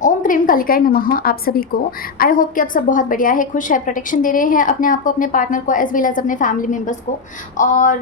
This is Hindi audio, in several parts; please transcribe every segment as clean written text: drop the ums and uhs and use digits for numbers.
ओम क्रीम कालिकाय नमः आप सभी को। आई होप कि आप सब बहुत बढ़िया है, खुश है, प्रोटेक्शन दे रहे हैं अपने आप को, अपने पार्टनर को, एज वेल एज अपने फैमिली मेम्बर्स को, और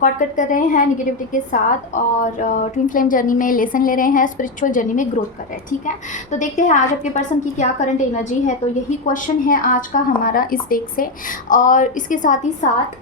कॉर्ड कट कर रहे हैं निगेटिविटी के साथ, और ट्विन फ्लेम जर्नी में लेसन ले रहे हैं, स्पिरिचुअल जर्नी में ग्रोथ कर रहे हैं। ठीक है, तो देखते हैं आज आपके पर्सन की क्या करंट एनर्जी है। तो यही क्वेश्चन है आज का हमारा इस डेक से, और इसके साथ ही साथ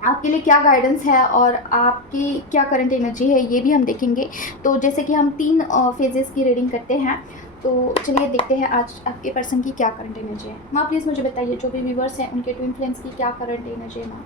आपके लिए क्या गाइडेंस है और आपकी क्या करंट एनर्जी है ये भी हम देखेंगे। तो जैसे कि हम 3 फेजेस की रीडिंग करते हैं, तो चलिए देखते हैं आज आपके पर्सन की क्या करंट एनर्जी है। माँ प्लीज़ मुझे बताइए, जो भी व्यूवर्स हैं उनके ट्विन फ्लेम्स की क्या करंट एनर्जी है माँ।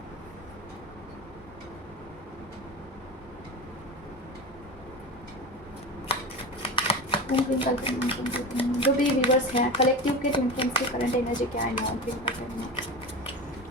जो भी व्यूवर्स हैं कलेक्टिव के ट्विन फ्लेम्स की करंट एनर्जी क्या है माँ। ओम क्रीम कल्पना,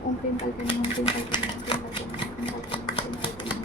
ओम क्रीम कल्पना, ओम क्रीम कल्पना, ओम क्रीम कल्पना,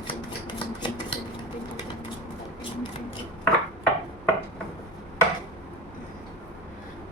ओम क्रीम कल्पना,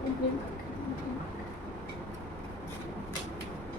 ओम क्रीम कल्पना।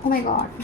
Oh my god,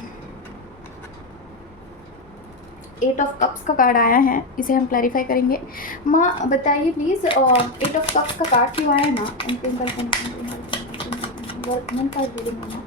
8 of cups का कार्ड आया है, इसे हम क्लैरिफाई करेंगे। माँ बताइए प्लीज़, 8 ऑफ कप्स का कार्ड क्यों आया है माँ। ओम क्रीम कल्पना, ओम क्रीम कल्पना, वर्तमान का रीडिंग है माँ।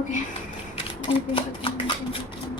ओके, ओम क्रीम कल्पना, ओम क्रीम कल्पना।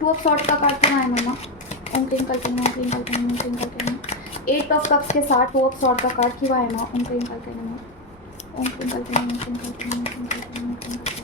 टू ऑफ सॉर्ड का कार्ड क्यों आया मम्मा। ओम क्रीम कल्पना, ओम क्रीम कल्पना, ओम क्रीम कल्पना। 8 ऑफ कप्स के साथ 2 ऑफ सॉर्ड का कार्ड क्यों आया माँ। ओम क्रीम कल्पना, ओम क्रीम कल्पना, ओम क्रीम कल्पना, ओम क्रीम कल्पना, ओम क्रीम कल्पना।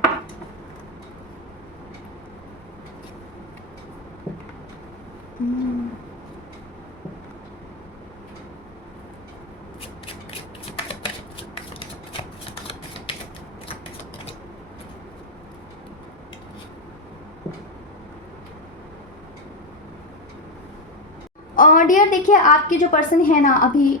डियर देखिए, आपके जो पर्सन है ना अभी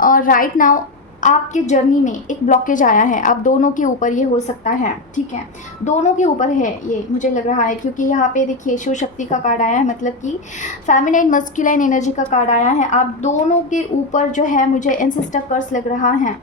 राइट नाउ आपके जर्नी में एक ब्लॉकेज आया है। आप दोनों के ऊपर ये हो सकता है, ठीक है, दोनों के ऊपर है ये मुझे लग रहा है, क्योंकि यहाँ पे देखिए शिव शक्ति का कार्ड आया है, मतलब कि फेमिनाइन मस्कुलाइन एनर्जी का कार्ड आया है। आप दोनों के ऊपर जो है मुझे एंसेस्टर कर्स लग रहा है,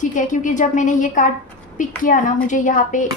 ठीक है, क्योंकि जब मैंने ये कार्ड पिक किया ना, मुझे यहाँ पे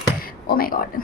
ओ माय गॉड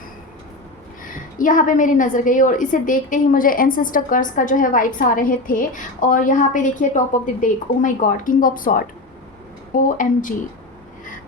यहाँ पे मेरी नज़र गई, और इसे देखते ही मुझे एंसेस्टर कर्स का जो है वाइब्स आ रहे थे। और यहाँ पे देखिए top of the deck, oh my god, king of sword, OMG,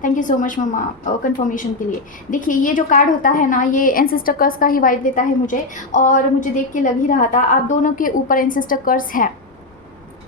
thank you so much मम्मा कंफर्मेशन के लिए। देखिए ये जो कार्ड होता है ना, ये एंसेस्टर कर्स का ही वाइब देता है मुझे, और मुझे देख के लग ही रहा था आप दोनों के ऊपर एंसेस्टर कर्स है।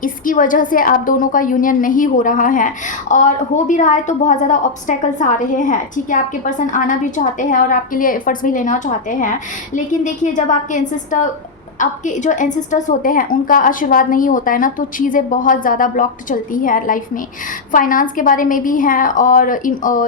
इसकी वजह से आप दोनों का यूनियन नहीं हो रहा है, और हो भी रहा है तो बहुत ज़्यादा ऑब्स्टेकल्स आ रहे हैं, ठीक है। आपके पर्सन आना भी चाहते हैं और आपके लिए एफर्ट्स भी लेना चाहते हैं, लेकिन देखिए जब आपके जो एंसेस्टर्स होते हैं उनका आशीर्वाद नहीं होता है ना, तो चीज़ें बहुत ज़्यादा ब्लॉक्ड चलती है लाइफ में। फाइनेंस के बारे में भी है, और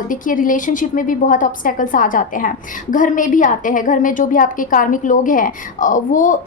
देखिए रिलेशनशिप में भी बहुत ऑब्स्टेकल्स आ जाते हैं, घर में भी आते हैं। घर में जो भी आपके कार्मिक लोग हैं वो,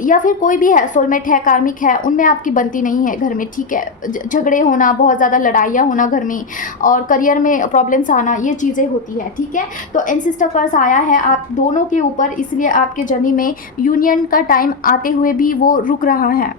या फिर कोई भी है, सोलमेट है, कार्मिक है, उनमें आपकी बनती नहीं है घर में, ठीक है। झगड़े होना, बहुत ज़्यादा लड़ाइयाँ होना घर में, और करियर में प्रॉब्लम्स आना, ये चीज़ें होती है, ठीक है। तो एंसेस्टर कर्स आया है आप दोनों के ऊपर, इसलिए आपके जर्नी में यूनियन का टाइम आते हुए भी वो रुक रहा है।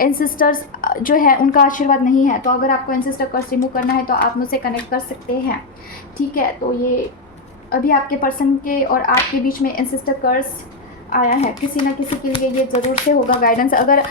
एंसेस्टर्स जो है उनका आशीर्वाद नहीं है, तो अगर आपको एंसेस्टर कर्स रिमूव करना है तो आप मुझसे कनेक्ट कर सकते हैं, ठीक है। तो ये अभी आपके पर्सन के और आपके बीच में एंसेस्टर कर्स आया है, किसी ना किसी के लिए ये ज़रूर से होगा गाइडेंस। अगर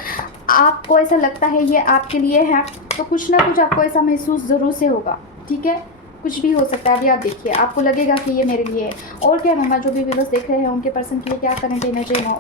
आपको ऐसा लगता है ये आपके लिए है, तो कुछ ना कुछ आपको ऐसा महसूस ज़रूर से होगा, ठीक है। कुछ भी हो सकता है, अभी आप देखिए आपको लगेगा कि ये मेरे लिए है। और क्या मम्मा, जो भी व्यूअर्स देख रहे हैं उनके पर्सन के लिए क्या करंट एनर्जी है,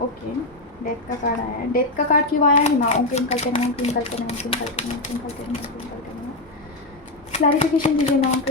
ओके। डेथ का कार्ड आया है, डेथ का कार्ड क्यों आया है माँ। क्लैरिफिकेशन दीजिए माँ।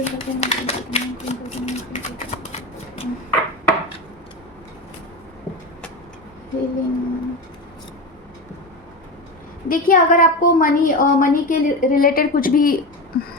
देखिए अगर आपको मनी के रिलेटेड कुछ भी,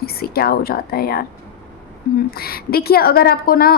इससे क्या हो जाता है यार, देखिए अगर आपको ना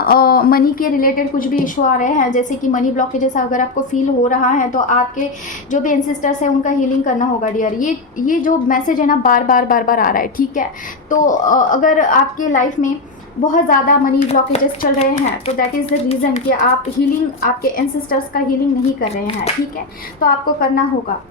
मनी के रिलेटेड कुछ भी इशू आ रहे हैं, जैसे कि मनी ब्लॉक के जैसा अगर आपको फील हो रहा है, तो आपके जो भी एंसेस्टर्स हैं उनका हीलिंग करना होगा डियर। ये जो मैसेज है ना बार बार आ रहा है, ठीक है। तो अगर आपके लाइफ में बहुत ज़्यादा मनी ब्लॉकेजेस चल रहे हैं, तो दैट इज़ द रीज़न कि आप हीलिंग, आपके एंसेस्टर्स का हीलिंग नहीं कर रहे हैं, ठीक है। तो आपको करना होगा,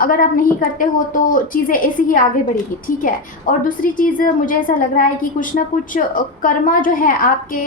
अगर आप नहीं करते हो तो चीज़ें ऐसे ही आगे बढ़ेगी, ठीक है। और दूसरी चीज़ मुझे ऐसा लग रहा है कि कुछ ना कुछ कर्मा जो है आपके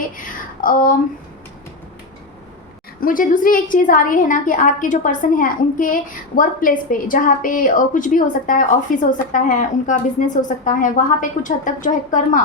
मुझे दूसरी एक चीज़ आ रही है ना कि आपके जो पर्सन हैं उनके वर्क प्लेस पे, जहाँ पे कुछ भी हो सकता है, ऑफिस हो सकता है, उनका बिजनेस हो सकता है, वहाँ पे कुछ हद तक जो है कर्मा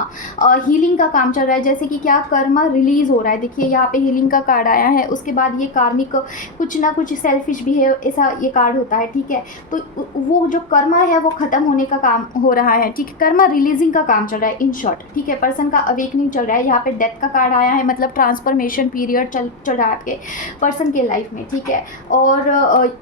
हीलिंग का काम चल रहा है। जैसे कि क्या कर्मा रिलीज़ हो रहा है। देखिए यहाँ पे हीलिंग का कार्ड आया है, उसके बाद ये कार्मिक कुछ ना कुछ सेल्फिश बिहेव, ऐसा ये कार्ड होता है, ठीक है। तो वो जो कर्मा है वो ख़त्म होने का काम हो रहा है, ठीक है। कर्मा रिलीजिंग का काम चल रहा है इन शॉर्ट, ठीक है। पर्सन का अवेकनिंग चल रहा है। यहाँ पे डेथ का कार्ड आया है, मतलब ट्रांसफॉर्मेशन पीरियड चल रहा है आपके पर्सन के लाइफ में, ठीक है। और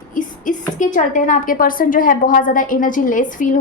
इसके चलते ना आपके पर्सन जो है बहुत ज़्यादा एनर्जी लेस फील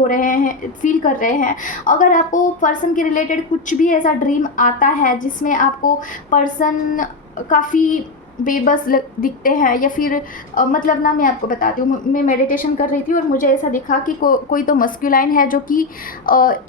कर रहे हैं। अगर आपको पर्सन के रिलेटेड कुछ भी ऐसा ड्रीम आता है जिसमें आपको पर्सन काफ़ी बेबस दिखते हैं, या फिर मतलब ना, मैं आपको बताती हूँ, मैं मेडिटेशन कर रही थी और मुझे ऐसा दिखा कि कोई तो मस्कुलाइन है जो कि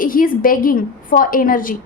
he is begging for energy.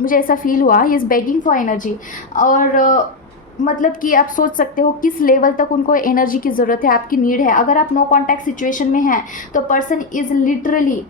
मुझे ऐसा फील हुआ, he is begging for energy. और मतलब कि आप सोच सकते हो किस लेवल तक उनको एनर्जी की ज़रूरत है, आपकी नीड है। अगर आप नो कॉन्टैक्ट सिचुएशन में हैं तो पर्सन इज़ लिटरली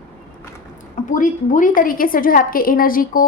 बुरी तरीके से जो है आपके एनर्जी को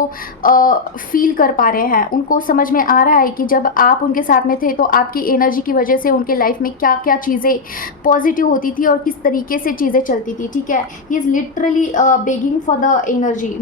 फील कर पा रहे हैं। उनको समझ में आ रहा है कि जब आप उनके साथ में थे तो आपकी एनर्जी की वजह से उनके लाइफ में क्या क्या चीज़ें पॉजिटिव होती थी और किस तरीके से चीज़ें चलती थी, ठीक है। He is literally begging for the energy.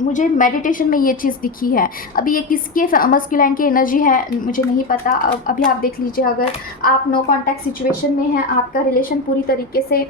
मुझे मेडिटेशन में ये चीज़ दिखी है। अभी ये किसके मस्कुलाइन की एनर्जी है मुझे नहीं पता, अभी आप देख लीजिए। अगर आप नो कॉन्टैक्ट सिचुएशन में हैं, आपका रिलेशन पूरी तरीके से,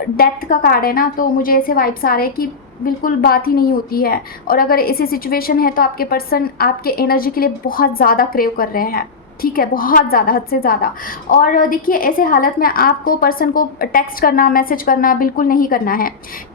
डेथ का कार्ड है ना, तो मुझे ऐसे वाइब्स आ रहे हैं कि बिल्कुल बात ही नहीं होती है। और अगर ऐसी सिचुएशन है तो आपके पर्सन आपके एनर्जी के लिए बहुत ज़्यादा क्रेव कर रहे हैं, ठीक है, बहुत ज़्यादा, हद से ज़्यादा। और देखिए ऐसे हालत में आपको पर्सन को टेक्स्ट करना, मैसेज करना बिल्कुल नहीं करना है।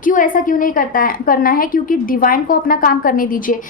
ऐसा क्यों नहीं करना है? क्योंकि डिवाइन को अपना काम करने दीजिए।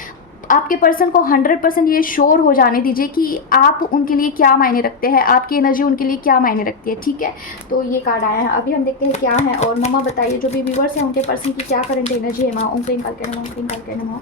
आपके पर्सन को 100% ये श्योर हो जाने दीजिए कि आप उनके लिए क्या मायने रखते हैं, आपकी एनर्जी उनके लिए क्या मायने रखती है, ठीक है। तो ये कार्ड आया है, अभी हम देखते हैं क्या है। और मम्मा बताइए जो भी व्यूवर्स हैं उनके पर्सन की क्या करंट एनर्जी है। माँ ओम क्लीं कालके नमः, ओम क्लीं कालके नमः,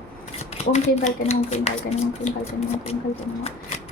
ओम क्लीं कालके नमः, ओम क्लीं कालके नमः, ओम क्लीं कालके नमः, ओम क्लीं कालके नमः,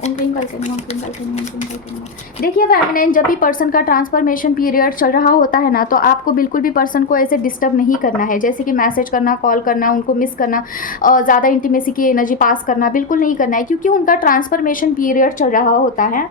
ओम क्लीं कालके नमः, ओम क्लीं कालके नमः, ओम क्लीं कालके नमः। देखिए फेमिनाइन, जब भी पर्सन का ट्रांसफॉर्मेशन पीरियड चल रहा होता है ना, तो आपको बिल्कुल भी पर्सन को ऐसे डिस्टर्ब नहीं करना है। जैसे कि मैसेज करना, कॉल करना, उनको मिस करना, ज़्यादा इंटीमेसी की एनर्जी पास करना बिल्कुल नहीं करना है, क्योंकि उनका ट्रांसफॉर्मेशन पीरियड चल रहा होता है।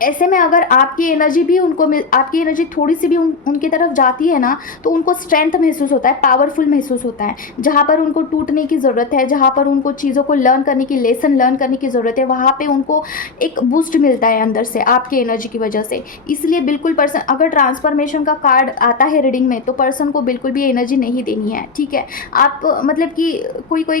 ऐसे में अगर आपकी एनर्जी थोड़ी सी भी उनकी तरफ जाती है ना, तो उनको स्ट्रेंथ महसूस होता है, पावरफुल महसूस होता है। जहाँ पर उनको टूटने की ज़रूरत है, जहाँ पर उनको चीज़ों को लेसन लर्न करने की ज़रूरत है, वहाँ पे उनको एक बूस्ट मिलता है अंदर से आपकी एनर्जी की वजह से। इसलिए बिल्कुल पर्सन, अगर ट्रांसफॉर्मेशन का कार्ड आता है रीडिंग में, तो पर्सन को बिल्कुल भी एनर्जी नहीं देनी है, ठीक है। आप मतलब कि कोई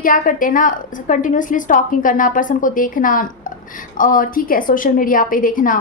क्या करते हैं ना, कंटिन्यूसली स्टॉकिंग करना, पर्सन को देखना, ठीक है, सोशल मीडिया पे देखना,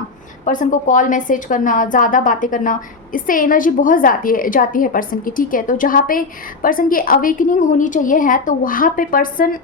पर्सन को कॉल मैसेज करना, ज़्यादा बातें करना, इससे एनर्जी बहुत जाती है पर्सन की, ठीक है। तो जहाँ पे पर्सन की अवेकनिंग होनी चाहिए है, तो वहाँ पे पर्सन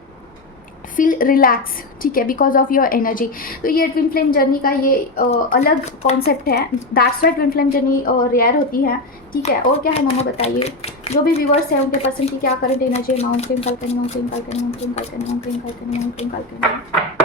फील रिलैक्स, ठीक है, बिकॉज ऑफ योर एनर्जी। तो ये ट्विन फ्लेम जर्नी का ये अलग कॉन्सेप्ट है। That's why twin flame journey rare होती है, ठीक है। और क्या है मम्मा बताइए, जो भी व्यूवर्स हैं उनके पर्सन की क्या करंट एनर्जी है। माउंट क्लीं कालके नमः, क्लीं कालके नमः, क्लीं कालके नमः, क्लीं कालके नमः, क्लीं कालके नमः।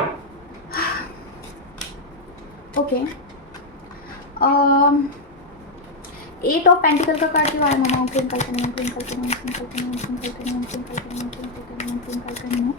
ओके, 8 ऑफ पेंटिकल का कार्ड क्यों आया मम्मा। ओम क्लीं कालके नमः, क्लीं कालके नमः, क्लीं कालके नमः, क्लीं कालके नमः, क्लीं कालके नमः, क्लीं कालके नमः, क्लीं कालके नमः।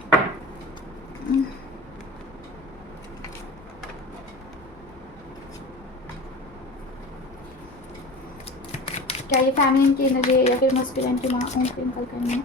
क्या ये फैमिली की एनर्जी है या फिर मस्कुलिन की। माँ ओम क्लीं कालके नमः,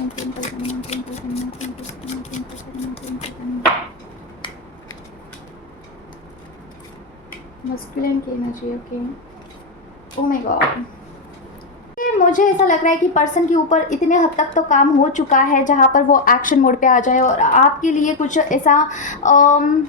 ओम क्लीं कालके नमः, क्लीं कालके नमः, क्लीं कालके नमः, क्लीं कालके नमः, क्लीं कालके नमः। मस्कुलिन की energy, okay. Oh my God, मुझे ऐसा लग रहा है कि पर्सन के ऊपर इतने हद तक तो काम हो चुका है जहाँ पर वो एक्शन मोड पे आ जाए और आपके लिए कुछ ऐसा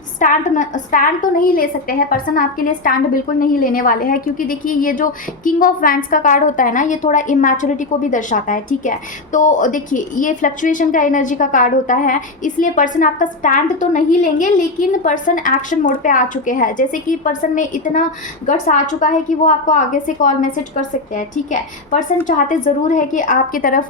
स्टैंड तो नहीं ले सकते हैं। पर्सन आपके लिए स्टैंड बिल्कुल नहीं लेने वाले हैं, क्योंकि देखिए ये जो किंग ऑफ वैंड्स का कार्ड होता है ना, ये थोड़ा इमैच्योरिटी को भी दर्शाता है, ठीक है। तो देखिए ये फ्लक्चुएशन का एनर्जी का कार्ड होता है, इसलिए पर्सन आपका स्टैंड तो नहीं लेंगे, लेकिन पर्सन एक्शन मोड पे आ चुके हैं। जैसे कि पर्सन में इतना गट्स आ चुका है कि वो आपको आगे से कॉल मैसेज कर सकते हैं, ठीक है। पर्सन चाहते ज़रूर है कि आपकी तरफ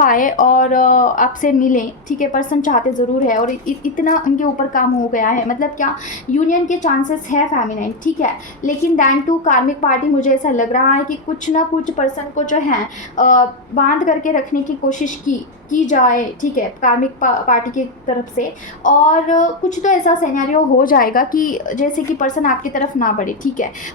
आए और आपसे मिलें, ठीक है। पर्सन चाहते ज़रूर है और इतना उनके ऊपर काम हो गया है, मतलब क्या यूनियन के चांसेस है फेमिनाइन, ठीक है। लेकिन दैन टू कार्मिक पार्टी, मुझे ऐसा लग रहा है कि कुछ ना कुछ पर्सन को जो है बांध करके रखने की कोशिश की की जाए, ठीक है, कार्मिक पार्टी की तरफ से। और कुछ तो ऐसा सिनेरियो हो जाएगा कि जैसे कि पर्सन आपकी तरफ ना बढ़े, ठीक है।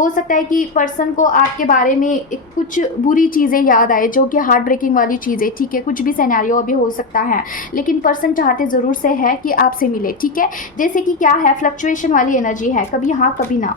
हो सकता है कि पर्सन को आपके बारे में कुछ बुरी चीज़ें याद आए, जो कि हार्ट ब्रेकिंग वाली चीज़ें, ठीक है, कुछ भी सिनेरियो अभी हो सकता है, लेकिन पर्सन चाहते ज़रूर से है कि आपसे मिले, ठीक है। जैसे कि क्या है, फ्लक्चुएशन वाली एनर्जी है, कभी हाँ कभी ना,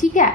ठीक है,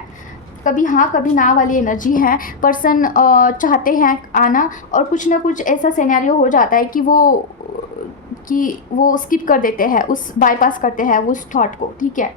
कभी हाँ कभी ना वाली एनर्जी है। पर्सन चाहते हैं आना, और कुछ ना कुछ ऐसा सिनेरियो हो जाता है कि वो स्किप कर देते हैं, उस बाईपास करते हैं उस थॉट को, ठीक है।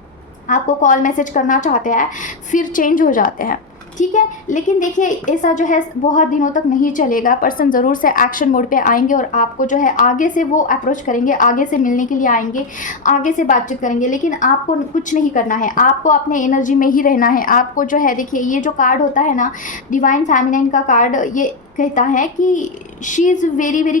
आपको कॉल मैसेज करना चाहते हैं, फिर चेंज हो जाते हैं, ठीक है। लेकिन देखिए ऐसा जो है बहुत दिनों तक नहीं चलेगा। पर्सन ज़रूर से एक्शन मोड पे आएंगे और आपको जो है आगे से वो अप्रोच करेंगे, आगे से मिलने के लिए आएंगे, आगे से बातचीत करेंगे, लेकिन आपको कुछ नहीं करना है, आपको अपने एनर्जी में ही रहना है। आपको जो है, देखिए ये जो कार्ड होता है ना, डिवाइन फेमिनाइन का कार्ड, ये कहता है कि she is very very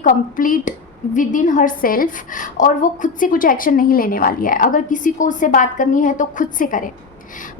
complete with in her self, और वो खुद से कुछ एक्शन नहीं लेने वाली है। अगर किसी को उससे बात करनी है तो खुद से करे,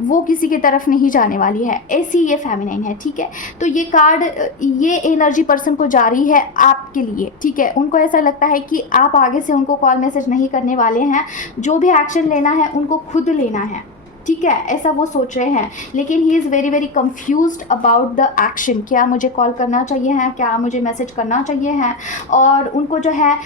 वो किसी की तरफ नहीं जाने वाली है, ऐसी ये फेमिनाइन है, ठीक है। तो ये कार्ड, ये एनर्जी पर्सन को जा रही है आपके लिए, ठीक है। उनको ऐसा लगता है कि आप आगे से उनको कॉल मैसेज नहीं करने वाले हैं, जो भी एक्शन लेना है उनको खुद लेना है, ठीक है, ऐसा वो सोच रहे हैं। लेकिन he is very very confused about the action, क्या मुझे कॉल करना चाहिए है, क्या मुझे मैसेज करना चाहिए है। और उनको जो है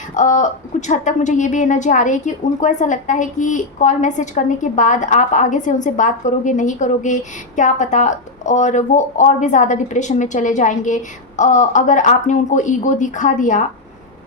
कुछ हद तक मुझे ये भी एनर्जी आ रही है कि उनको ऐसा लगता है कि कॉल मैसेज करने के बाद आप आगे से उनसे बात करोगे नहीं करोगे क्या पता, और वो और भी ज़्यादा डिप्रेशन में चले जाएंगे। अगर आपने उनको ईगो दिखा दिया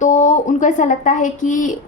तो उनको ऐसा लगता है कि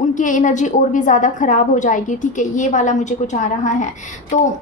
उनकी एनर्जी और भी ज़्यादा ख़राब हो जाएगी, ठीक है। ये वाला मुझे कुछ आ रहा है, तो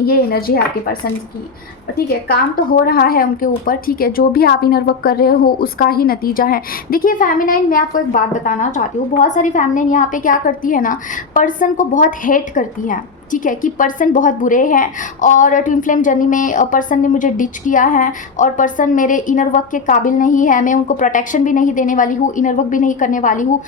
ये एनर्जी है आपके पर्सन की, ठीक है। काम तो हो रहा है उनके ऊपर, ठीक है, जो भी आप इनर वर्क कर रहे हो उसका ही नतीजा है। देखिए फेमिनाइन, मैं आपको एक बात बताना चाहती हूँ, बहुत सारी फेमिनाइन यहाँ पे क्या करती है ना, पर्सन को बहुत हेट करती है, ठीक है, कि पर्सन बहुत बुरे हैं और ट्विन फ्लेम जर्नी में पर्सन ने मुझे डिच किया है और पर्सन मेरे इनर वर्क के काबिल नहीं है, मैं उनको प्रोटेक्शन भी नहीं देने वाली हूँ, इनर वर्क भी नहीं करने वाली हूँ।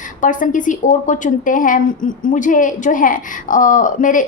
पर्सन किसी और को चुनते हैं, मुझे जो है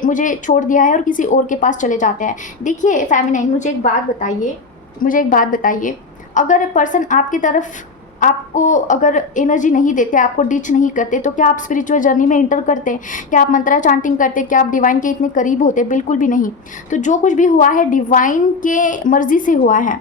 मुझे छोड़ दिया है और किसी और के पास चले जाते हैं। देखिए फेमिनाइन, मुझे एक बात बताइए, अगर पर्सन आपकी तरफ आपको अगर एनर्जी नहीं देते, आपको डिच नहीं करते, तो क्या आप स्पिरिचुअल जर्नी में इंटर करते? क्या आप मंत्रा चांटिंग करते? क्या आप डिवाइन के इतने करीब होते? बिल्कुल भी नहीं। तो जो कुछ भी हुआ है डिवाइन के मर्जी से हुआ है,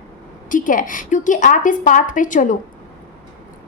ठीक है, क्योंकि आप इस पाथ पे चलो,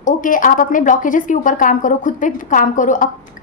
ओके, आप अपने ब्लॉकेजेस के ऊपर काम करो, खुद पे काम करो,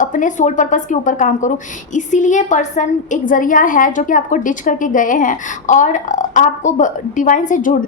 अपने सोल पर्पस के ऊपर काम करो। इसीलिए पर्सन एक ज़रिया है जो कि आपको डिच करके गए हैं और आपको डिवाइन से जोड़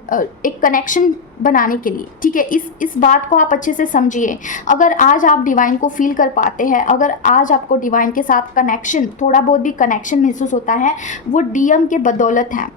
एक कनेक्शन बनाने के लिए, ठीक है। इस बात को आप अच्छे से समझिए। अगर आज आप डिवाइन को फील कर पाते हैं, अगर आज आपको डिवाइन के साथ कनेक्शन, थोड़ा बहुत भी कनेक्शन महसूस होता है, वो डीएम के बदौलत है।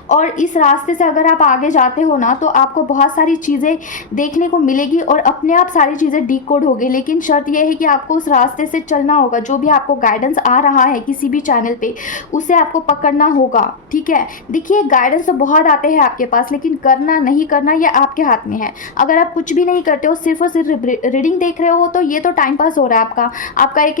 और इस रास्ते से अगर आप आगे जाते हो ना, तो आपको बहुत सारी चीज़ें देखने को मिलेगी और अपने आप सारी चीज़ें डीकोड होगी। लेकिन शर्त यह है कि आपको उस रास्ते से चलना होगा। जो भी आपको गाइडेंस आ रहा है किसी भी चैनल पे, उसे आपको पकड़ना होगा, ठीक है। देखिए गाइडेंस तो बहुत आते हैं आपके पास, लेकिन करना नहीं करना ये आपके हाथ में है। अगर आप कुछ भी नहीं करते हो, सिर्फ और सिर्फ रीडिंग देख रहे हो, तो ये तो टाइम पास हो रहा है आपका एक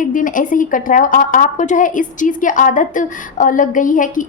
एक दिन ऐसे ही कट रहा है। आपको जो है इस चीज़ की आदत लग गई है कि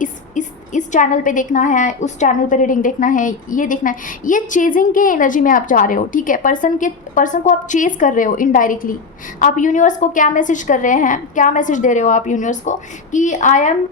इस चैनल पे देखना है, उस चैनल पे रीडिंग देखना है, ये देखना है। ये चेजिंग के एनर्जी में आप जा रहे हो, ठीक है। पर्सन को आप चेज कर रहे हो इनडायरेक्टली। आप यूनिवर्स को क्या मैसेज कर रहे हैं, क्या मैसेज दे रहे हो आप यूनिवर्स को कि आई एम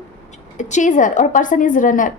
चेजर और पर्सन इज़ रनर।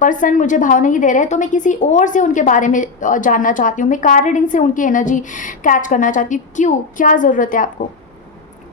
पर्सन मुझे भाव नहीं दे रहे हैं, तो मैं किसी और से उनके बारे में जानना चाहती हूँ, मैं कार रीडिंग से उनकी एनर्जी कैच करना चाहती हूँ। क्यों, क्या ज़रूरत है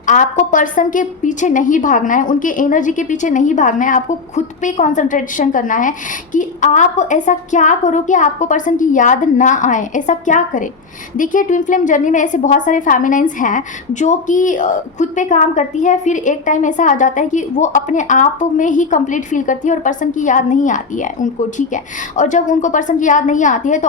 आपको पर्सन के पीछे नहीं भागना है, उनके एनर्जी के पीछे नहीं भागना है। आपको खुद पे कंसंट्रेशन करना है कि आप ऐसा क्या करो कि आपको पर्सन की याद ना आए, ऐसा क्या करें। देखिए ट्विन फ्लेम जर्नी में ऐसे बहुत सारे फेमिनाइंस हैं जो कि खुद पे काम करती है, फिर एक टाइम ऐसा आ जाता है कि वो अपने आप में ही कंप्लीट फील करती है और पर्सन की याद नहीं आती है उनको, ठीक है। और जब उनको पर्सन की याद नहीं आती है तो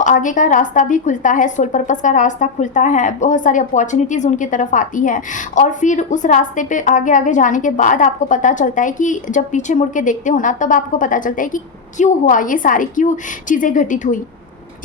आगे का रास्ता भी खुलता है, सोल पर्पस का रास्ता खुलता है, बहुत सारी अपॉर्चुनिटीज़ उनकी तरफ आती है। और फिर उस रास्ते पे आगे जाने के बाद आपको पता चलता है कि जब पीछे मुड़ के देखते हो ना, तब आपको पता चलता है कि क्यों हुआ ये सारी, क्यों चीज़ें घटित हुई,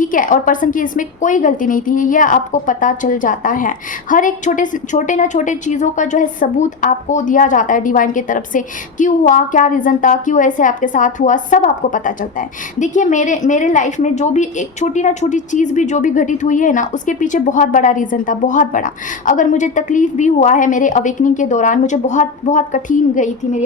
ठीक है, और पर्सन की इसमें कोई गलती नहीं थी, यह आपको पता चल जाता है। हर एक छोटे ना छोटे चीज़ों का जो है सबूत आपको दिया जाता है डिवाइन की तरफ से, क्यों हुआ, क्या रीज़न था, क्यों ऐसे आपके साथ हुआ, सब आपको पता चलता है। देखिए मेरे लाइफ में जो भी एक छोटी ना छोटी चीज़ भी जो भी घटित हुई है ना, उसके पीछे बहुत बड़ा रीज़न था, बहुत बड़ा। अगर मुझे तकलीफ़ भी हुआ है मेरे अवेकनिंग के दौरान, मुझे बहुत बहुत कठिन गई थी मेरी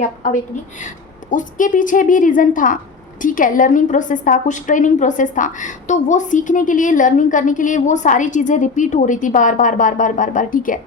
अवेकनिंग, उसके पीछे भी रीज़न था, ठीक है, लर्निंग प्रोसेस था, कुछ ट्रेनिंग प्रोसेस था। तो वो सीखने के लिए, लर्निंग करने के लिए वो सारी चीज़ें रिपीट हो रही थी बार बार बार बार बार बार, ठीक है।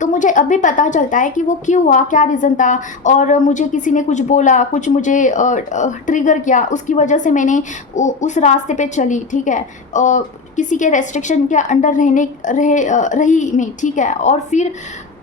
तो मुझे अभी पता चलता है कि वो क्यों हुआ, क्या रीज़न था, और मुझे किसी ने कुछ बोला, कुछ मुझे ट्रिगर किया, उसकी वजह से मैंने उस रास्ते पे चली, ठीक है, किसी के रेस्ट्रिक्शन के अंडर रही मैं, ठीक है, और फिर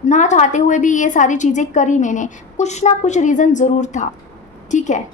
ना चाहते हुए भी ये सारी चीज़ें करी मैंने, कुछ ना कुछ रीज़न ज़रूर था, ठीक है।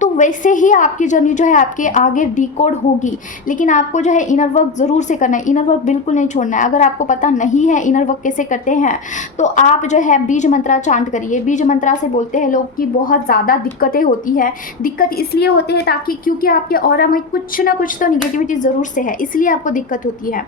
तो वैसे ही आपकी जर्नी जो है आपके आगे डिकोड होगी, लेकिन आपको जो है इनर वर्क ज़रूर से करना है, इनर वर्क बिल्कुल नहीं छोड़ना है। अगर आपको पता नहीं है इनर वर्क कैसे करते हैं, तो आप जो है बीज मंत्रा चांट करिए। बीज मंत्रा से बोलते हैं लोग कि बहुत ज़्यादा दिक्कतें होती है। दिक्कत इसलिए होती है ताकि क्योंकि आपके ऑरा में कुछ ना कुछ तो निगेटिविटी ज़रूर से है, इसलिए आपको दिक्कत होती है,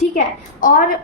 ठीक है। और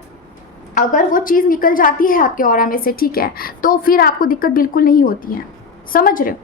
अगर वो चीज़ निकल जाती है आपके ऑरा में से, ठीक है, तो फिर आपको दिक्कत बिल्कुल नहीं होती है, समझ रहे हो।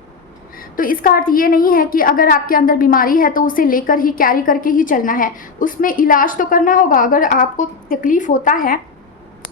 तो इसका अर्थ ये नहीं है कि अगर आपके अंदर बीमारी है तो उसे लेकर ही, कैरी करके ही चलना है, उसमें इलाज तो करना होगा। अगर आपको तकलीफ़ होता है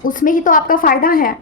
उसमें ही तो आपका फ़ायदा है,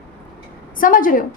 समझ रहे हो।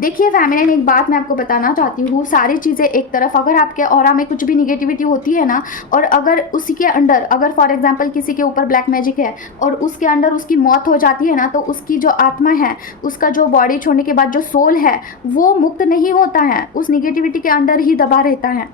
देखिए फैमिली, एक बात मैं आपको बताना चाहती हूँ, सारी चीज़ें एक तरफ, अगर आपके ऑरा में कुछ भी निगेटिविटी होती है ना, और अगर उसी के अंडर, अगर फॉर एग्जांपल किसी के ऊपर ब्लैक मैजिक है और उसके अंडर उसकी मौत हो जाती है ना, तो उसकी जो आत्मा है, उसका जो बॉडी छोड़ने के बाद जो सोल है, वो मुक्त नहीं होता है, उस निगेटिविटी के अंडर ही दबा रहता है,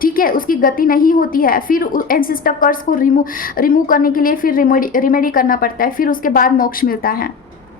ठीक है, उसकी गति नहीं होती है। फिर एंसेस्टर कर्स को रिमूव करने के लिए फिर रिमेडी करना पड़ता है, फिर उसके बाद मोक्ष मिलता है,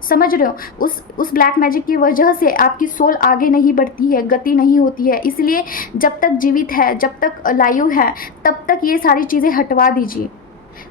समझ रहे हो। उस ब्लैक मैजिक की वजह से आपकी सोल आगे नहीं बढ़ती है, गति नहीं होती है। इसलिए जब तक जीवित है, जब तक लाइव है, तब तक ये सारी चीज़ें हटवा दीजिए।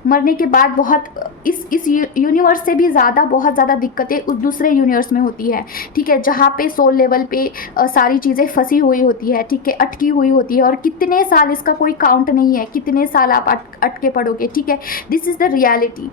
मरने के बाद बहुत इस यूनिवर्स से भी ज़्यादा, बहुत ज़्यादा दिक्कतें उस दूसरे यूनिवर्स में होती है, ठीक है, जहाँ पे सोल लेवल पे सारी चीज़ें फंसी हुई होती है, ठीक है, अटकी हुई होती है, और कितने साल, इसका कोई काउंट नहीं है, कितने साल आप अटके पड़ोगे, ठीक है। दिस इज़ द रियलिटी,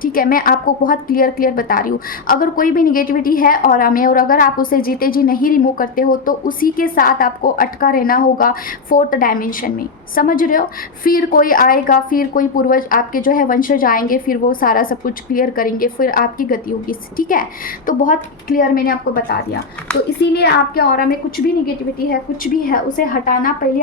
ठीक है। मैं आपको बहुत क्लियर बता रही हूँ। अगर कोई भी निगेटिविटी है ऑरा में, और अगर आप उसे जीते जी नहीं रिमूव करते हो, तो उसी के साथ आपको अटका रहना होगा 4th डायमेंशन में, समझ रहे हो। फिर कोई आएगा, फिर कोई पूर्वज आपके जो है वंशज आएंगे, फिर वो सारा सब कुछ क्लियर करेंगे, फिर आपकी गति होगी, ठीक है। तो बहुत क्लियर मैंने आपको बता दिया। तो इसीलिए आपके ऑरा में कुछ भी निगेटिविटी है, कुछ भी है, उसे हटाना पहले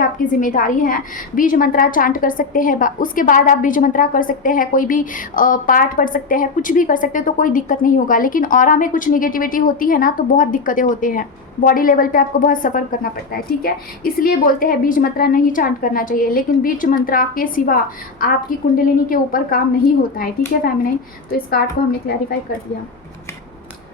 आपकी जिम्मेदारी है। बीज मंत्रा चांट कर सकते हैं, उसके बाद आप बीज मंत्रा कर सकते हैं, कोई भी पाठ पढ़ सकते हैं, कुछ भी कर सकते हैं, तो कोई दिक्कत नहीं होगा। लेकिन ऑरा में कुछ निगेटिविटी होती है ना, तो बहुत दिक्कतें होती हैं, बॉडी लेवल पे आपको बहुत सफ़र करना पड़ता है, ठीक है। इसलिए बोलते हैं बीज मंत्रा नहीं चांट करना चाहिए। लेकिन बीज मंत्रा के सिवा आपकी कुंडलिनी के ऊपर काम नहीं होता है, ठीक है फैमिली। तो इस कार्ड को हमने क्लैरिफाई कर दिया।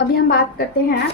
अभी हम बात करते हैं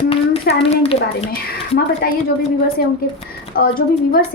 फैमिली के बारे में। माँ बताइए, जो भी व्यूवर्स हैं उनके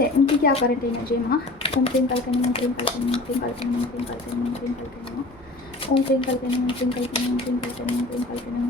उनकी क्या करंट एनर्जी है माँ। ओम क्लीम कल्पनी, ओम क्लीम कल्पनी, ओम क्लीम कल्पनी, ओम क्लीम कल्पनी, ओम क्लीम कल्पनी, ओम क्लीम कल्पनी, ओम क्लीम कल्पनी, ओम क्लीम कल्पनी, ओम क्लीम कल्पनी,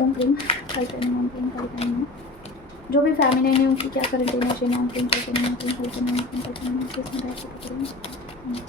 ओम क्लीम कल्पनी, ओम क्लीम कल्पनी। जो भी फैमिली है उनकी क्या करंट एनर्जी है, ओम क्लीम कल्पनी, ओम क्लीम कल्पनी, ओम क्लीम कल्पनी, ओम क्लीम कल्पनी।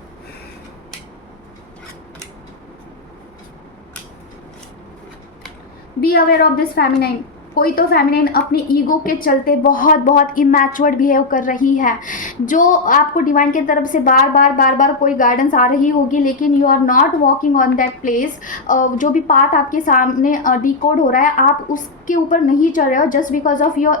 Be aware of this feminine. कोई तो फेमिनाइन अपनी ईगो के चलते बहुत इमैच्योर्ड बिहेव कर रही है, जो आपको डिवाइन की तरफ से बार बार कोई गाइडेंस आ रही होगी, लेकिन you are not walking on that place. जो भी पाथ आपके सामने डिकोड हो रहा है, आप उसके ऊपर नहीं चल रहे हो, just because of your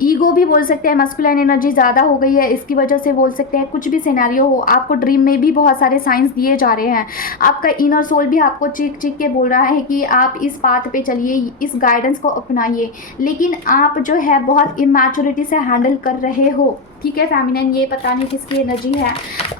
ego भी बोल सकते हैं। मस्कुलाइन एनर्जी ज़्यादा हो गई है, इसकी वजह से बोल सकते हैं। कुछ भी सिनेरियो हो, आपको ड्रीम में भी बहुत सारे साइंस दिए जा रहे हैं। आपका इनर सोल भी आपको चीख के बोल रहा है कि आप इस पाथ पे चलिए, इस गाइडेंस को अपनाइए, लेकिन आप जो है बहुत इमैच्योरिटी से हैंडल कर रहे हो, ठीक है फैमिनाइन। ये पता नहीं किसकी एनर्जी है।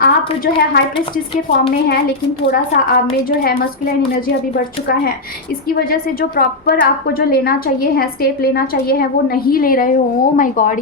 आप जो है हाई प्रेस्टिज के फॉर्म में है, लेकिन थोड़ा सा आप में जो है मस्कुलाइन एनर्जी अभी बढ़ चुका है। इसकी वजह से जो प्रॉपर आपको जो लेना चाहिए है, स्टेप लेना चाहिए है, वो नहीं ले रहे हो। ओ माय गॉड।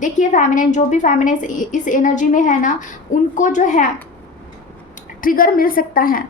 देखिए फैमिनाइन, जो भी फैमिनाइन इस एनर्जी में है ना, उनको जो है ट्रिगर मिल सकता है,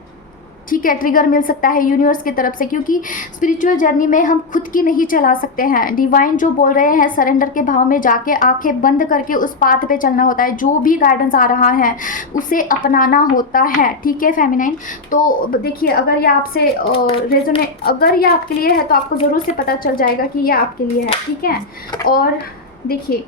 ठीक है, ट्रिगर मिल सकता है यूनिवर्स की तरफ से, क्योंकि स्पिरिचुअल जर्नी में हम खुद की नहीं चला सकते हैं। डिवाइन जो बोल रहे हैं, सरेंडर के भाव में जाके आंखें बंद करके उस पाथ पे चलना होता है। जो भी गाइडेंस आ रहा है उसे अपनाना होता है, ठीक है फेमिनाइन। तो देखिए, अगर ये आपसे रेजोनेट, अगर ये आपके लिए है तो आपको ज़रूर से पता चल जाएगा कि ये आपके लिए है, ठीक है। और देखिए,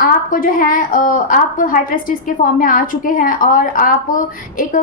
आपको जो है आप हाई प्रेस्टिज के फॉर्म में आ चुके हैं और आप एक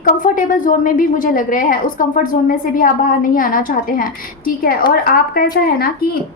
कंफर्टेबल जोन में भी मुझे लग रहे हैं, उस कंफर्ट जोन में से भी आप बाहर नहीं आना चाहते हैं, ठीक है। और आपका ऐसा है ना कि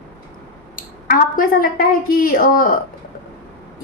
आपको ऐसा लगता है कि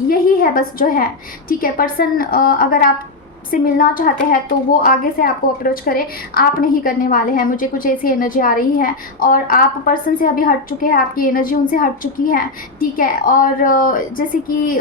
यही है बस जो है, ठीक है। पर्सन अगर आप से मिलना चाहते हैं तो वो आगे से आपको अप्रोच करे, आप नहीं करने वाले हैं। मुझे कुछ ऐसी एनर्जी आ रही है और आप पर्सन से अभी हट चुके हैं, आपकी एनर्जी उनसे हट चुकी है, ठीक है। और जैसे कि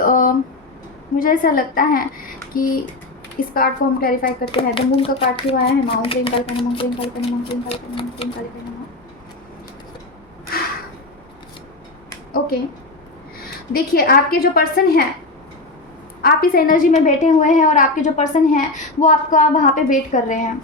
मुझे ऐसा लगता है कि इस कार्ड को हम क्लैरिफाई करते हैं। द मून का कार्ड क्यों आया है? माउंट ट्विंकल करना, माउंट ट्विंकल करना, माउंट ट्विंकल करना, माउंट ट्विंकल करना। ओके, देखिए, आपके जो पर्सन हैं, आप इस एनर्जी में बैठे हुए हैं और आपके जो पर्सन हैं वो आपका वहाँ पे वेट कर रहे हैं,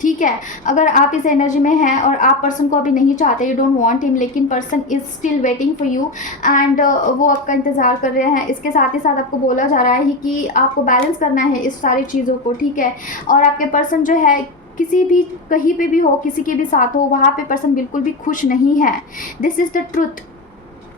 ठीक है। अगर आप इस एनर्जी में हैं और आप पर्सन को अभी नहीं चाहते, यू डोंट वांट हिम, लेकिन person is still waiting for you and वो आपका इंतज़ार कर रहे हैं। इसके साथ ही साथ आपको बोला जा रहा है कि आपको बैलेंस करना है इस सारी चीज़ों को, ठीक है। और आपके पर्सन जो है किसी भी, कहीं पे भी हो, किसी के भी साथ हो, वहाँ पे पर्सन बिल्कुल भी खुश नहीं है। दिस इज़ द ट्रुथ,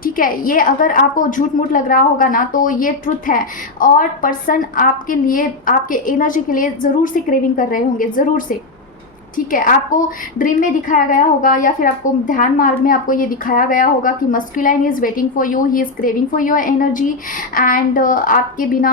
ठीक है। ये अगर आपको झूठ मूठ लग रहा होगा ना तो ये ट्रुथ है। और पर्सन आपके लिए, आपके एनर्जी के लिए ज़रूर से क्रेविंग कर रहे होंगे, ज़रूर से, ठीक है। आपको ड्रीम में दिखाया गया होगा या फिर आपको ध्यान मार्ग में आपको ये दिखाया गया होगा कि masculine is waiting for you, he is craving for your energy and आपके बिना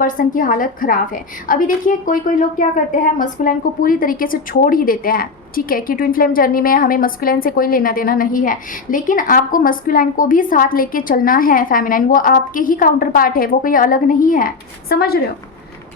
पर्सन की हालत ख़राब है। अभी देखिए, कोई कोई लोग क्या करते हैं, मस्कुलाइन को पूरी तरीके से छोड़ ही देते हैं, ठीक है, कि ट्विन फ्लेम जर्नी में हमें मस्कुलाइन से कोई लेना देना नहीं है। लेकिन आपको मस्कुलाइन को भी साथ लेके चलना है फेमिनाइन, वो आपके ही काउंटर पार्ट है, वो कोई अलग नहीं है, समझ रहे हो।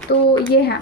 तो ये है,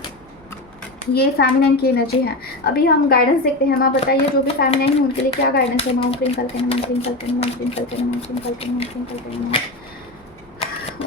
ये फेमिनाइन की एनर्जी है। अभी हम गाइडेंस देखते हैं। आप बताइए, जो भी फेमिनाइन है उनके लिए क्या गाइडेंस है? माउंट ट्विंकल करना, माउंट ट्विंकल करना, माउंट ट्विंकल करना, माउंट ट्विंकल करना, माउंट ट्विंकल करना,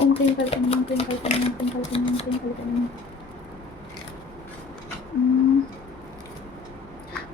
ओम ट्विंकल करना, माउंट ट्विंकल करना, माउंट ट्विंकल करना, माउंट ट्विंकल करना।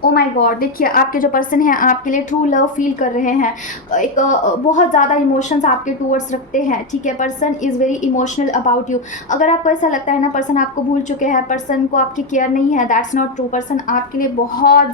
ओ माय गॉड, देखिए, आपके जो पर्सन हैं आपके लिए ट्रू लव फील कर रहे हैं, एक बहुत ज़्यादा इमोशंस आपके टूवर्ड्स रखते हैं, ठीक है। Person is very emotional about you. अगर आपको ऐसा लगता है ना पर्सन आपको भूल चुके हैं, पर्सन को आपकी केयर नहीं है, दैट्स नॉट ट्रू। पर्सन आपके लिए बहुत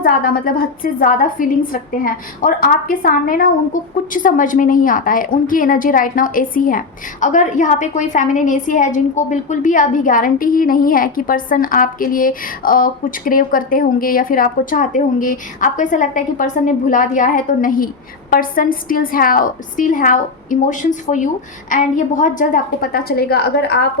ज़्यादा मतलब हद से ज़्यादा फीलिंग्स रखते हैं और आपके सामने ना उनको कुछ समझ में नहीं आता है। उनकी एनर्जी राइट नाउ ऐसी है। अगर यहाँ पे कोई फेमिनिन ऐसी है जिनको बिल्कुल भी अभी गारंटी ही नहीं है कि पर्सन आपके लिए कुछ क्रेव करते होंगे या फिर आपको चाहते होंगे, आपको ऐसा लगता है कि पर्सन ने भुला दिया है, तो नहीं, person still have emotions for you and ये बहुत जल्द आपको पता चलेगा अगर आप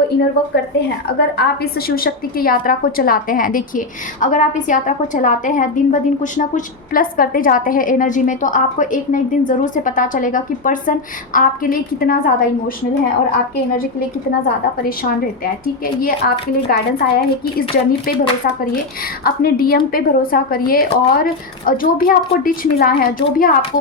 इनर वर्क करते हैं, अगर आप इस शिव शक्ति की यात्रा को चलाते हैं। देखिए, अगर आप इस यात्रा को चलाते हैं, दिन ब दिन कुछ ना कुछ प्लस करते जाते हैं एनर्जी में, तो आपको एक न एक दिन ज़रूर से पता चलेगा कि पर्सन आपके लिए कितना ज़्यादा इमोशनल है और आपके एनर्जी के लिए कितना ज़्यादा परेशान रहते हैं, ठीक है। ये आपके लिए गाइडेंस आया है कि इस जर्नी पे भरोसा करिए, अपने डीएम पे भरोसा करिए और जो भी आपको डिच मिला है, जो भी आपको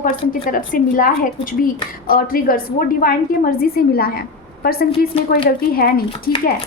पर्सन की तरफ से मिला है, कुछ भी ट्रिगर्स, वो डिवाइन की मर्ज़ी से मिला है। पर्सन की इसमें कोई गलती है नहीं, ठीक है।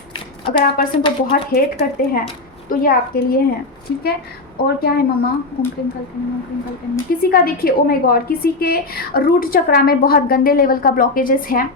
अगर आप पर्सन को बहुत हेट करते हैं तो ये आपके लिए है, ठीक है। और क्या है मम्मा? ओम ट्विंकल करना, ओम ट्विंकल करना। किसी का देखिए, ओ माय गॉड, किसी के रूट चक्रा में बहुत गंदे लेवल का ब्लॉकेजेस है।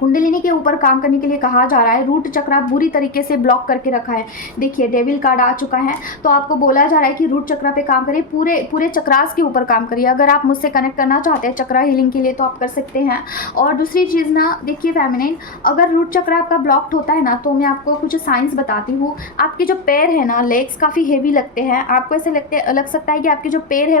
कुंडलिनी के ऊपर काम करने के लिए कहा जा रहा है, रूट चक्रा बुरी तरीके से ब्लॉक करके रखा है। देखिए, डेविल कार्ड आ चुका है, तो आपको बोला जा रहा है कि रूट चक्रा पे काम करिए, पूरे चक्रास के ऊपर काम करिए। अगर आप मुझसे कनेक्ट करना चाहते हैं चक्रा हीलिंग के लिए तो आप कर सकते हैं। और दूसरी चीज़ ना, देखिए फेमिनिन, अगर रूट चक्रा आपका ब्लॉक्ड होता है ना, तो मैं आपको कुछ साइंस बताती हूँ। आपके जो पैर है ना, लेग्स काफ़ी हेवी लगते हैं, आपको ऐसे लग सकता है कि आपके जो पैर है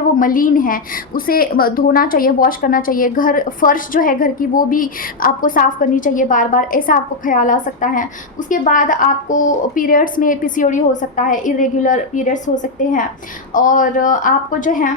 वो मलिन है, उसे धोना चाहिए, वॉश करना चाहिए। घर फर्श जो है घर की, वो भी आपको साफ़ करनी चाहिए बार बार, ऐसा आपको ख्याल आ सकता है। उसके बाद आपको पीरियड्स में पीसीओडी हो सकता है, इरेगुलर पीरियड्स हो सकते हैं। और आपको जो है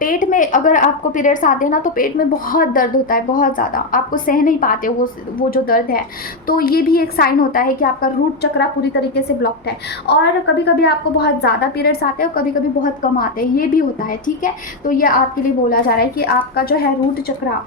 पेट में, अगर आपको पीरियड्स आते हैं ना, तो पेट में बहुत दर्द होता है, बहुत ज़्यादा, आपको सह नहीं पाते वो जो दर्द है। तो ये भी एक साइन होता है कि आपका रूट चक्रा पूरी तरीके से ब्लॉक्ड है। और कभी कभी आपको बहुत ज़्यादा पीरियड्स आते हैं और कभी कभी बहुत कम आते हैं, ये भी होता है, ठीक है। तो ये आपके लिए बोला जा रहा है कि आपका जो है रूट चक्रा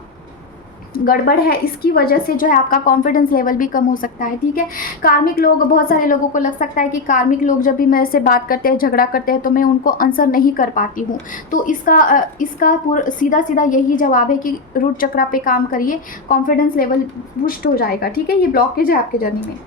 गड़बड़ है, इसकी वजह से जो है आपका कॉन्फिडेंस लेवल भी कम हो सकता है, ठीक है। कार्मिक लोग, बहुत सारे लोगों को लग सकता है कि कार्मिक लोग जब भी मेरे से बात करते हैं, झगड़ा करते हैं, तो मैं उनको आंसर नहीं कर पाती हूँ। तो इसका सीधा सीधा यही जवाब है कि रूट चक्रा पे काम करिए, कॉन्फिडेंस लेवल बूस्ट हो जाएगा, ठीक है। ये ब्लॉकेज है आपके जर्नी में।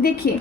देखिए,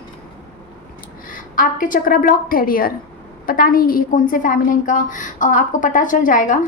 आपके चक्रा ब्लॉक है डियर, पता नहीं ये कौन से फेमिनिन का, आपको पता चल जाएगा।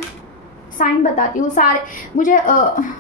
साइन बताती हूँ सारे। मुझे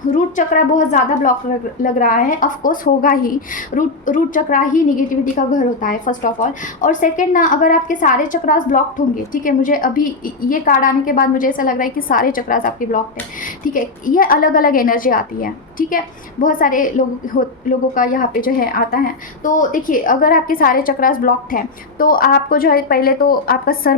रूट चक्रा बहुत ज़्यादा ब्लॉक लग रहा है। ऑफ कोर्स होगा ही, रूट चक्रा ही निगेटिविटी का घर होता है फर्स्ट ऑफ ऑल। और सेकंड ना, अगर आपके सारे चक्रास ब्लॉक्ड होंगे, ठीक है, मुझे अभी ये कार्ड आने के बाद मुझे ऐसा लग रहा है कि सारे चक्रास आपके ब्लॉक्ड हैं, ठीक है। ये अलग अलग एनर्जी आती है, ठीक है, बहुत सारे लोगों का यहाँ पे जो है आता है। तो देखिए, अगर आपके सारे चक्रास ब्लॉक्ड हैं तो आपको जो है पहले तो आपका सर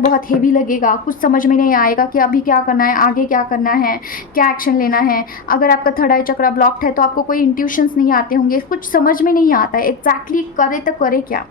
बहुत हेवी लगेगा, कुछ समझ में नहीं आएगा कि अभी क्या करना है, आगे क्या करना है, क्या एक्शन लेना है। अगर आपका थर्ड आई चक्रा ब्लॉक्ड है तो आपको कोई इंट्यूशंस नहीं आते होंगे, कुछ समझ में नहीं आता है एग्जैक्टली करे तो करे क्या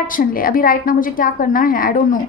एक्शन ले, अभी राइट ना मुझे क्या करना है, I don't know.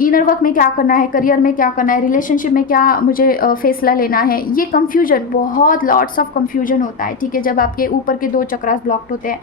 Inner work में क्या करना है, करियर में क्या करना है, रिलेशनशिप में क्या मुझे फैसला लेना है, ये कंफ्यूजन, बहुत लॉट्स ऑफ कंफ्यूजन होता है, ठीक है, जब आपके ऊपर के 2 चक्रास ब्लॉक्ड होते हैं।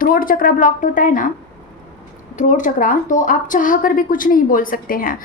थ्रोट चक्रा ब्लॉक्ड होता है ना, थ्रोट चक्रा, तो आप चाह कर भी कुछ नहीं बोल सकते हैं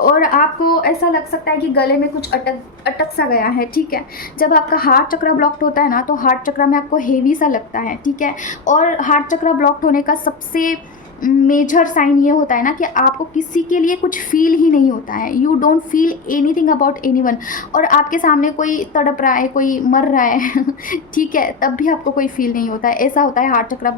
और आपको ऐसा लग सकता है कि गले में कुछ अटक सा गया है, ठीक है। जब आपका हार्ट चक्रा ब्लॉक्ड होता है ना, तो हार्ट चक्रा में आपको हेवी सा लगता है, ठीक है। और हार्ट चक्रा ब्लॉक्ड होने का सबसे मेजर साइन ये होता है ना कि आपको किसी के लिए कुछ फील ही नहीं होता है, you don't feel anything about anyone. और आपके सामने कोई तड़प रहा है, कोई मर रहा है ठीक है, तब भी आपको कोई फील नहीं होता है। ऐसा होता है हार्ट चक्रा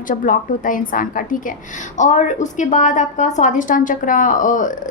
जब ब्लॉक्ड होता है इंसान का, ठीक है। और उसके बाद आपका स्वादिष्टान चक्रा,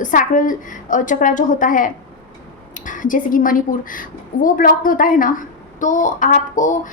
सैक्रल चक्रा जो होता है, जैसे कि मणिपुर, वो ब्लॉक्ड होता है ना, तो आपको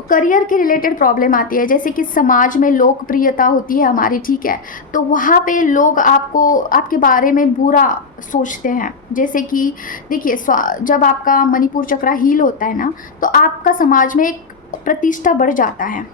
करियर के रिलेटेड प्रॉब्लम आती है। जैसे कि समाज में लोकप्रियता होती है हमारी, ठीक है, तो वहाँ पे लोग आपके बारे में बुरा सोचते हैं। जैसे कि देखिए, जब आपका मणिपुर चक्रा हील होता है ना, तो आपका समाज में एक प्रतिष्ठा बढ़ जाता है,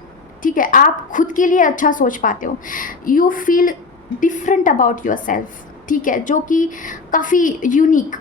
ठीक है, आप खुद के लिए अच्छा सोच पाते हो, you feel different about your self, ठीक है, जो कि काफ़ी यूनिक,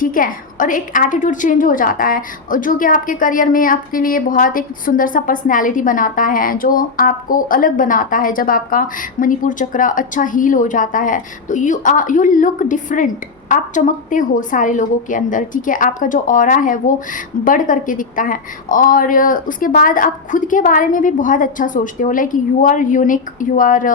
ठीक है। और एक एटीट्यूड चेंज हो जाता है, और जो कि आपके करियर में आपके लिए बहुत एक सुंदर सा पर्सनैलिटी बनाता है, जो आपको अलग बनाता है। जब आपका मणिपुर चक्र अच्छा हील हो जाता है तो यू लुक डिफरेंट, आप चमकते हो सारे लोगों के अंदर, ठीक है, आपका जो ऑरा है वो बढ़ करके दिखता है। और उसके बाद आप खुद के बारे में भी बहुत अच्छा सोचते हो, like you are unique, you are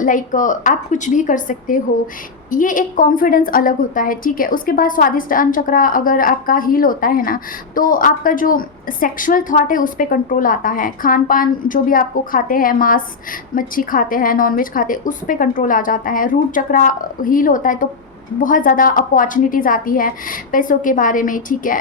like आप कुछ भी कर सकते हो, ये एक कॉन्फिडेंस अलग होता है, ठीक है। उसके बाद स्वादिष्टान चक्र अगर आपका हील होता है ना, तो आपका जो सेक्सुअल थॉट है उस पर कंट्रोल आता है। खान पान जो भी आपको खाते हैं, मांस मच्छी खाते हैं, नॉनवेज खाते हैं, उस पर कंट्रोल आ जाता है। रूट चक्र हील होता है तो बहुत ज़्यादा अपॉर्चुनिटीज़ आती है पैसों के बारे में, ठीक है,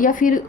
या फिर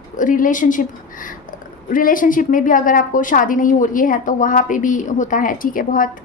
रिलेशनशिप में भी अगर आपको शादी नहीं हो रही है तो वहाँ पे भी होता है, ठीक है, बहुत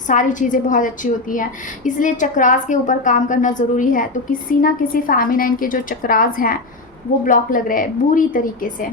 सारी चीज़ें बहुत अच्छी होती हैं। इसलिए चक्रास के ऊपर काम करना ज़रूरी है। तो किसी ना किसी फेमिनाइन के जो चक्रास हैं वो ब्लॉक लग रहे हैं बुरी तरीके से।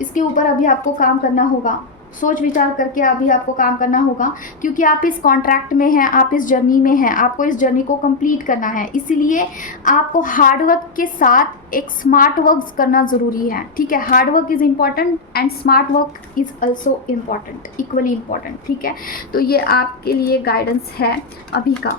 इसके ऊपर अभी आपको काम करना होगा, सोच विचार करके अभी आपको काम करना होगा, क्योंकि आप इस कॉन्ट्रैक्ट में हैं, आप इस जर्नी में हैं, आपको इस जर्नी को कंप्लीट करना है। इसलिए आपको हार्ड वर्क के साथ एक स्मार्ट वर्क करना ज़रूरी है, ठीक है। Hard work is important and smart work is also important, equally important, ठीक है। तो ये आपके लिए गाइडेंस है अभी का।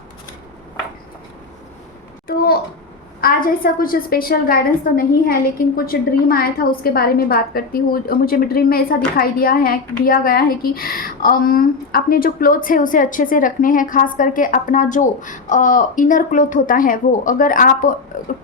तो आज ऐसा कुछ स्पेशल गाइडेंस तो नहीं है, लेकिन कुछ ड्रीम आया था उसके बारे में बात करती हूँ। मुझे ड्रीम में ऐसा दिखाई दिया गया है कि अपने जो क्लोथ्स है उसे अच्छे से रखने हैं, खास करके अपना जो इनर क्लोथ होता है वो, अगर आप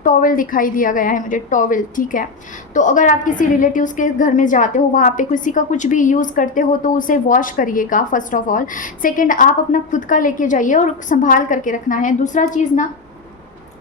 टॉवेल दिखाई दिया गया है मुझे, टॉवेल, ठीक है। तो अगर आप किसी रिलेटिव्स के घर में जाते हो, वहाँ पे किसी का कुछ भी यूज़ करते हो तो उसे वॉश करिएगा फर्स्ट ऑफ ऑल। सेकेंड, आप अपना खुद का लेके जाइए और संभाल करके रखना है। दूसरा चीज़ ना,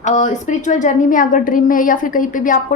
स्पिरिचुअल जर्नी में अगर ड्रीम में या फिर कहीं पे भी आपको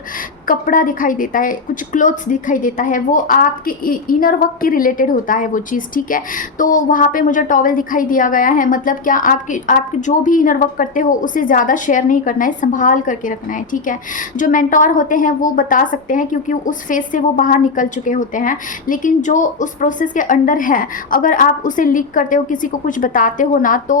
कपड़ा दिखाई देता है, कुछ क्लोथ्स दिखाई देता है, वो आपके इनर वर्क के रिलेटेड होता है वो चीज़, ठीक है। तो वहाँ पे मुझे टॉवेल दिखाई दिया गया है, मतलब क्या आपके जो भी इनर वर्क करते हो उसे ज़्यादा शेयर नहीं करना है, संभाल करके रखना है, ठीक है। जो मेंटोर होते हैं वो बता सकते हैं क्योंकि उस फेज से वो बाहर निकल चुके होते हैं, लेकिन जो उस प्रोसेस के अंडर है, अगर आप उसे लीक करते हो, किसी को कुछ बताते हो ना, तो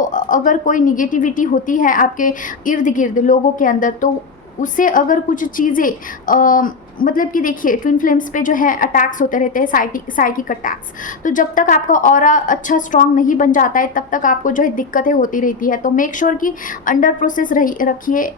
अगर कोई निगेटिविटी होती है आपके इर्द गिर्द लोगों के अंदर, तो उससे अगर कुछ चीज़ें मतलब कि देखिए ट्विन फ्लेम्स पे जो है अटैक्स होते रहते हैं, साइकिक अटैक्स। तो जब तक आपका ऑरा अच्छा स्ट्रांग नहीं बन जाता है तब तक आपको जो है दिक्कतें होती रहती है। तो मेक श्योर कि अंडर प्रोसेस रखिए,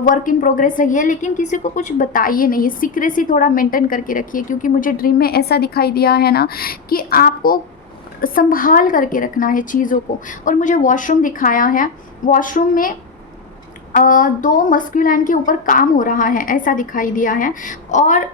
वर्क इन प्रोग्रेस रहिए, लेकिन किसी को कुछ बताइए नहीं, सीक्रेसी थोड़ा मेंटेन करके रखिए, क्योंकि मुझे ड्रीम में ऐसा दिखाई दिया है ना कि आपको संभाल करके रखना है चीज़ों को। और मुझे वॉशरूम दिखाया है, वॉशरूम में 2 मस्कुलिन के ऊपर काम हो रहा है ऐसा दिखाई दिया है, और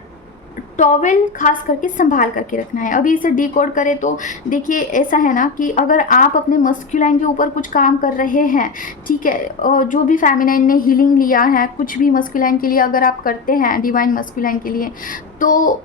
टॉवेल खास करके संभाल करके रखना है। अभी इसे डिकोड करें तो देखिए ऐसा है ना कि अगर आप अपने मस्कुलाइन के ऊपर कुछ काम कर रहे हैं, ठीक है, जो भी फेमिनाइन ने हीलिंग लिया है कुछ भी मस्कुलाइन के लिए अगर आप करते हैं डिवाइन मस्कुलाइन के लिए, तो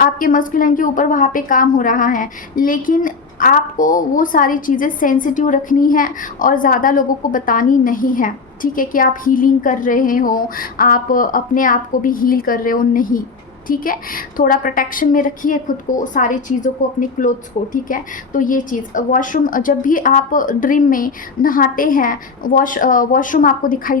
आपके मस्कुलाइन के ऊपर वहाँ पे काम हो रहा है, लेकिन आपको वो सारी चीज़ें सेंसिटिव रखनी है और ज़्यादा लोगों को बतानी नहीं है, ठीक है, कि आप हीलिंग कर रहे हो, आप अपने आप को भी हील कर रहे हो, नहीं, ठीक है। थोड़ा प्रोटेक्शन में रखिए खुद को, सारी चीज़ों को, अपने क्लोथ्स को, ठीक है। तो ये चीज़, वॉशरूम जब भी आप ड्रीम में नहाते हैं, वॉशरूम आपको दिखाई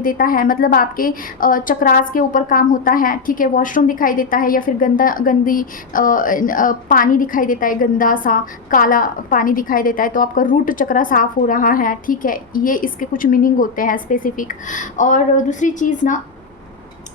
देता है, मतलब आपके चक्रास के ऊपर काम होता है, ठीक है, वॉशरूम दिखाई देता है, या फिर गंदी पानी दिखाई देता है, गंदा सा काला पानी दिखाई देता है, तो आपका रूट चक्रा साफ़ हो रहा है, ठीक है। ये इसके कुछ मीनिंग होते हैं स्पेसिफिक। और दूसरी चीज़ ना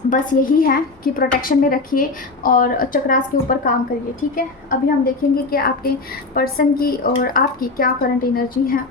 बस यही है कि प्रोटेक्शन में रखिए और चक्रास के ऊपर काम करिए, ठीक है। अभी हम देखेंगे कि आपके पर्सन की और आपकी क्या करंट एनर्जी है।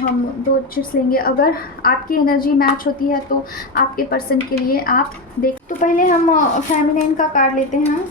हम 2 चिट्स लेंगे, अगर आपकी एनर्जी मैच होती है तो आपके पर्सन के लिए आप देख। तो पहले हम फेमिनाइन का कार्ड लेते हैं।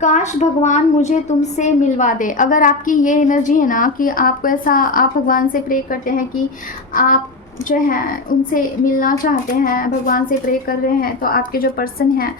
काश भगवान मुझे तुमसे मिलवा दे। अगर आपकी ये एनर्जी है ना कि आपको ऐसा, आप भगवान से प्रे करते हैं कि आप जो है उनसे मिलना चाहते हैं, भगवान से प्रे कर रहे हैं, तो आपके जो पर्सन हैं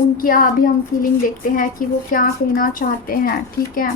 उनकी अभी हम फीलिंग देखते हैं कि वो क्या कहना चाहते हैं, ठीक है।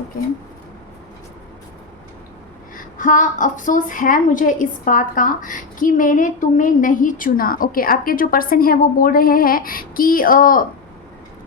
ओके, हाँ, अफसोस है मुझे इस बात का कि मैंने तुम्हें नहीं चुना। ओके, आपके जो पर्सन है वो बोल रहे हैं कि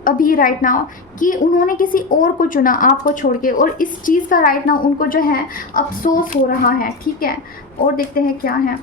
अभी राइट नाउ कि उन्होंने किसी और को चुना आपको छोड़ के, और इस चीज़ का राइट नाउ उनको जो है अफसोस हो रहा है, ठीक है। और देखते हैं क्या है,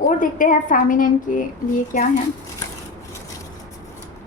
और देखते हैं फेमिनिन के लिए क्या है,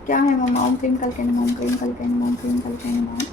क्या है मम्मा। ओम क्रीम कल के नमः, ओम क्रीम कल के नमः, ओम क्रीम कल के नमः।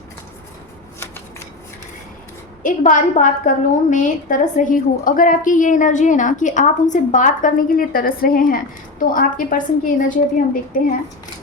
एक बारी बात कर लो, मैं तरस रही हूँ। अगर आपकी ये एनर्जी है ना कि आप उनसे बात करने के लिए तरस रहे हैं, तो आपके पर्सन की एनर्जी अभी हम देखते हैं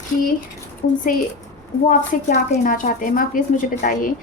कि उनसे वो आपसे क्या कहना चाहते हैं। माँ प्लीज़ मुझे बताइए,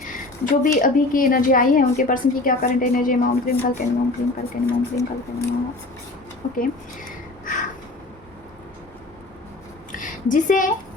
जो भी अभी की एनर्जी आई है उनके पर्सन की क्या करंट एनर्जी है। माँ ओम क्रीम कल के नमः, ओम क्रीम कल के नमः, ओम क्रीम कल के नमः। ओके,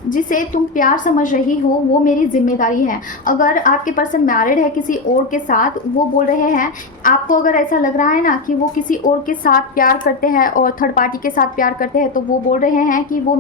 जिसे तुम प्यार समझ रही हो वो मेरी जिम्मेदारी है। अगर आपके पर्सन मैरिड है किसी और के साथ, वो बोल रहे हैं, आपको अगर ऐसा लग रहा है ना कि वो किसी और के साथ प्यार करते हैं और थर्ड पार्टी के साथ प्यार करते हैं, तो वो बोल रहे हैं कि वो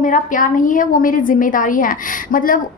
मेरा प्यार नहीं है, वो मेरी जिम्मेदारी है। मतलब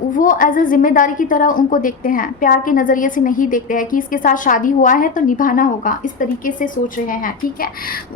वो एज अ जिम्मेदारी की तरह उनको देखते हैं, प्यार के नज़रिए से नहीं देखते हैं कि इसके साथ शादी हुआ है तो निभाना होगा, इस तरीके से सोच रहे हैं, ठीक है।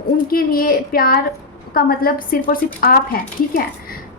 उनके लिए प्यार का मतलब सिर्फ और सिर्फ आप हैं, ठीक है।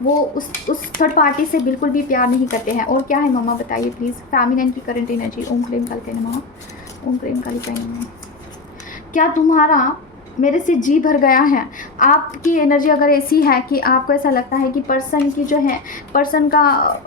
वो उस थर्ड पार्टी से बिल्कुल भी प्यार नहीं करते हैं। और क्या है मम्मा बताइए प्लीज़, फेमिनिन की करंट एनर्जी। ओम क्लीम कल के नमः, ओम क्लीम कल के नमः। क्या तुम्हारा मेरे से जी भर गया है? आपकी एनर्जी अगर ऐसी है कि आपको ऐसा लगता है कि पर्सन की जो है, पर्सन का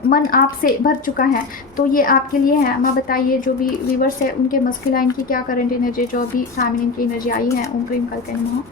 मन आपसे भर चुका है, तो ये आपके लिए है। माँ बताइए, जो भी व्यूवर्स है उनके मस्कुलाइन की क्या करंट एनर्जी, जो अभी फेमिनिन की एनर्जी आई है। ओम क्रीम कल के नमः,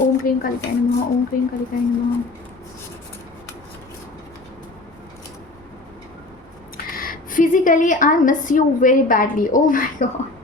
ओम क्रीम कल के नमः, ओम क्रीम कल के नमः। Physically I miss you very badly. O my God.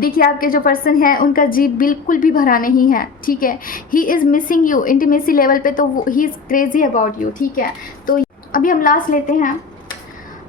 देखिए, आपके जो पर्सन है उनका जी बिल्कुल भी भरा नहीं है, ठीक है। He is missing you intimacy level पे, तो he is crazy about you, ठीक है। तो अभी हम लास्ट लेते हैं।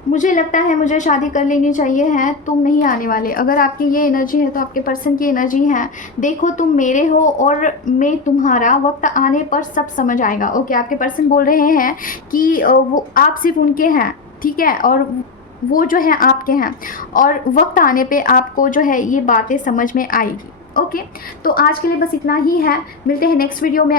मुझे लगता है मुझे शादी कर लेनी चाहिए है, तुम नहीं आने वाले। अगर आपकी ये एनर्जी है तो आपके पर्सन की एनर्जी है, देखो तुम मेरे हो और मैं तुम्हारा, वक्त आने पर सब समझ आएगा। ओके, आपके पर्सन बोल रहे हैं कि वो आप सिर्फ उनके हैं, ठीक है, और वो जो है आपके हैं, और वक्त आने पे आपको जो है ये बातें समझ में आएगी, ओके, तो आज के लिए बस इतना ही है। मिलते हैं नेक्स्ट वीडियो में।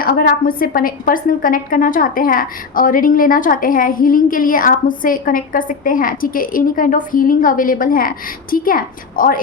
अगर आप मुझसे पर्सनल कनेक्ट करना चाहते हैं और रीडिंग लेना चाहते हैं, हीलिंग के लिए आप मुझसे कनेक्ट कर सकते हैं, ठीक है। Any kind of healing available है, ठीक है, और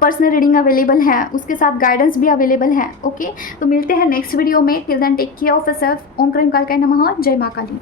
पर्सनल रीडिंग अवेलेबल है, उसके साथ गाइडेंस भी अवेलेबल है। ओके, तो मिलते हैं नेक्स्ट वीडियो में। Till then take care of yourself. ओम क्रीम काल नमः। जय माँ काली।